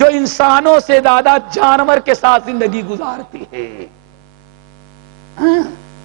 جو انسانوں سے زیادہ جانور کے ساتھ زندگی گزارتی ہے.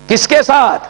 کس کے ساتھ؟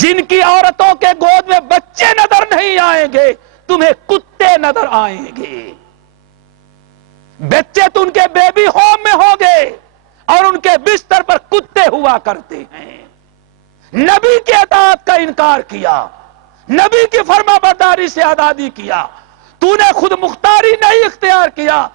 جن کی عورتوں کے گود میں بچے نظر نہیں آئیں گے، تمہیں کتے نظر آئیں گے. بچے تو ان کے بیبی ہوم میں ہوں گے اور ان کے بستر پر کتے ہوا کرتے ہیں. نبی کی اطاعت کا انکار کیا، نبی کی فرما برداری سے آزادی کیا. تو نے خود مختاری نہیں اختیار کیا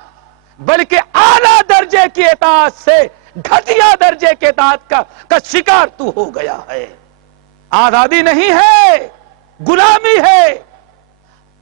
بلکہ اعلیٰ درجے کی اطاعت سے گھٹیا درجے کے اطاعت کا شکار تو ہو گیا ہے. آزادی نہیں ہے، غلامی ہے.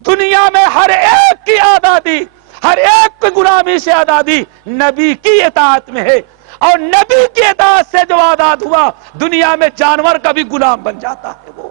دنیا میں ہر ایک کی آزادی، ہر ایک کی غلامی سے آزادی نبی کی اطاعت میں ہے. اور نبی کی اطاعت سے جو آزاد ہوا، دنیا میں جانور کا بھی غلام بن جاتا ہے وہ.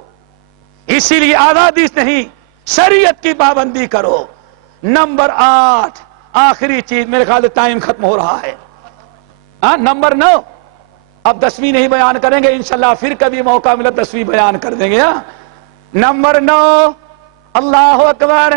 اسی لیے آزادی نہیں، شریعت کی پابندی کرو. نمبر 8، آخری چیز، میرے خیال سے ٹائم ختم ہو رہا ہے. نمبر 9، اب 10ویں نہیں بیان کریں گے انشاءاللہ، پھر کبھی موقع ملا 10ویں بیان کر دیں گے. نمبر 9، اللہ اکبر.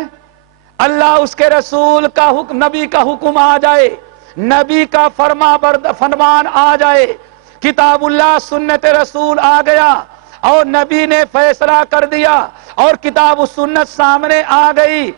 اللہ اس کے رسول کا حکم، نبی کا حکم آ جائے، نبی کا فرمان آ جائے، کتاب اللہ سنت رسول آ گیا اور نبی نے فیصلہ کر دیا اور کتاب و سنت سامنے آ گئی،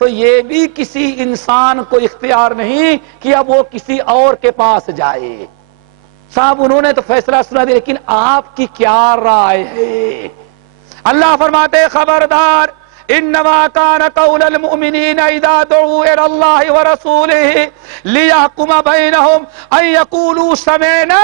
تو یہ بھی کسی انسان کو اختیار نہیں کہ اب وہ کسی اور کے پاس جائے. صاحب انہوں نے تو فیصلہ سنا دیا، لیکن آپ کی کیا رائے ہے؟ اللہ فرماتے خبردار، انما كان قول المؤمنين اذا دعوا الى الله ورسوله ليحكم بينهم ان يقولوا سمعنا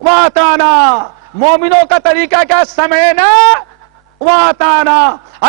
واطعنا. مومنوں کا طریقہ کیا؟ سمعنا واطعنا.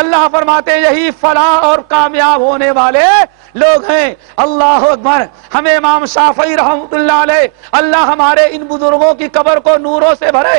اللہ فرماتے ہیں یہی فلاح اور کامیاب ہونے والے لوگ ہیں. اللہ اکبر. ہمیں امام شافعی رحمۃ اللہ علیہ، اللہ ہمارے ان بزرگوں کی قبر کو نوروں سے بھرے.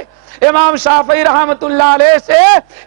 امام شافعی رحمۃ اللہ علیہ سے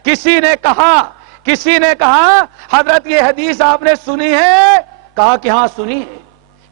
کسی نے کہا حضرت یہ حدیث آپ نے سنی ہے؟ کہا کہ ہاں سنی ہے.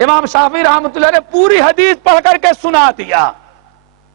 امام شافعی رحمۃ اللہ نے پوری حدیث پڑھ کر کے سنا دیا.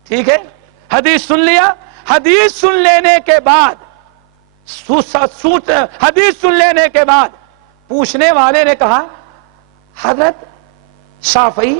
ٹھیک ہے، حدیث سن لیا. حدیث سن لینے کے بعد پوچھنے والے نے کہا حضرت شافعی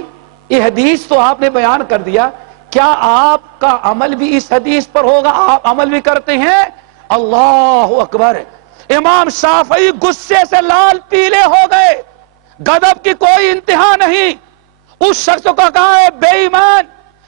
یہ حدیث تو آپ نے بیان کر دیا، کیا آپ کا عمل بھی اس حدیث پر ہوگا؟ آپ عمل بھی کرتے ہیں؟ اللہ اکبر. امام شافعی غصے سے لال پیلے ہو گئے، غضب کی کوئی انتہا نہیں. اس شخص کو کہا ہے بے ایمان،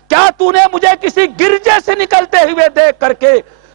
کیا تو نے مجھے کسی گرجے سے نکلتے ہوئے دیکھ کر کے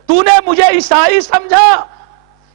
تو نے مجھے عیسائی سمجھا؟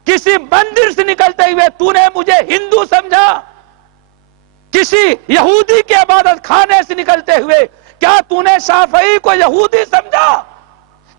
کسی مندر سے نکلتے ہوئے تو نے مجھے ہندو سمجھا؟ کسی یہودی کے عبادت خانے سے نکلتے ہوئے کیا تو نے شافعی کو یہودی سمجھا؟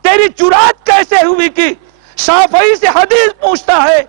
تیری جرات کیسے ہوئی کہ شافعی سے حدیث پوچھتا ہے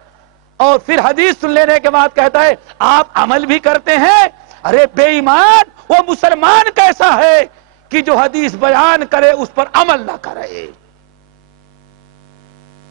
اور پھر حدیث سن لینے کے بعد کہتا ہے آپ عمل بھی کرتے ہیں؟ ارے بے ایمان، وہ مسلمان کیسا ہے کہ جو حدیث بیان کرے اس پر عمل نہ کرے؟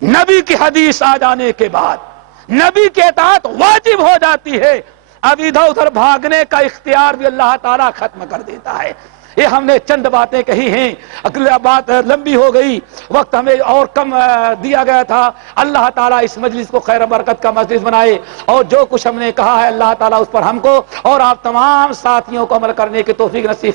نبی کی حدیث آ جانے کے بعد نبی کی اطاعت واجب ہو جاتی ہے. اب ادھر ادھر بھاگنے کا اختیار بھی اللہ تعالیٰ ختم کر دیتا ہے. یہ ہم نے چند باتیں کہی ہیں، اگلی بات لمبی ہو گئی، وقت ہمیں اور کم دیا گیا تھا. اللہ تعالیٰ اس مجلس کو خیر و برکت کا مجلس بنائے اور جو کچھ ہم نے کہا ہے اللہ تعالیٰ اس پر ہم کو اور آپ تمام ساتھیوں کو عمل کرنے کی توفیق نصیب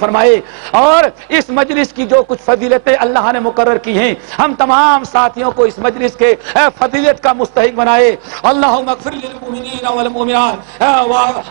فرمائے. اور اس مجلس کی جو کچھ فضیلتیں اللہ نے مقرر کی ہیں، ہم تمام ساتھیوں کو اس مجلس کے فضیلت کا مستحق بنائے. اللہم اغفر للمؤمنین والمؤمنات.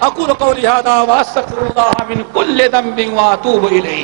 اقول قولی ھذا واستغفر اللہ من کل ذنب واتوب الیہ.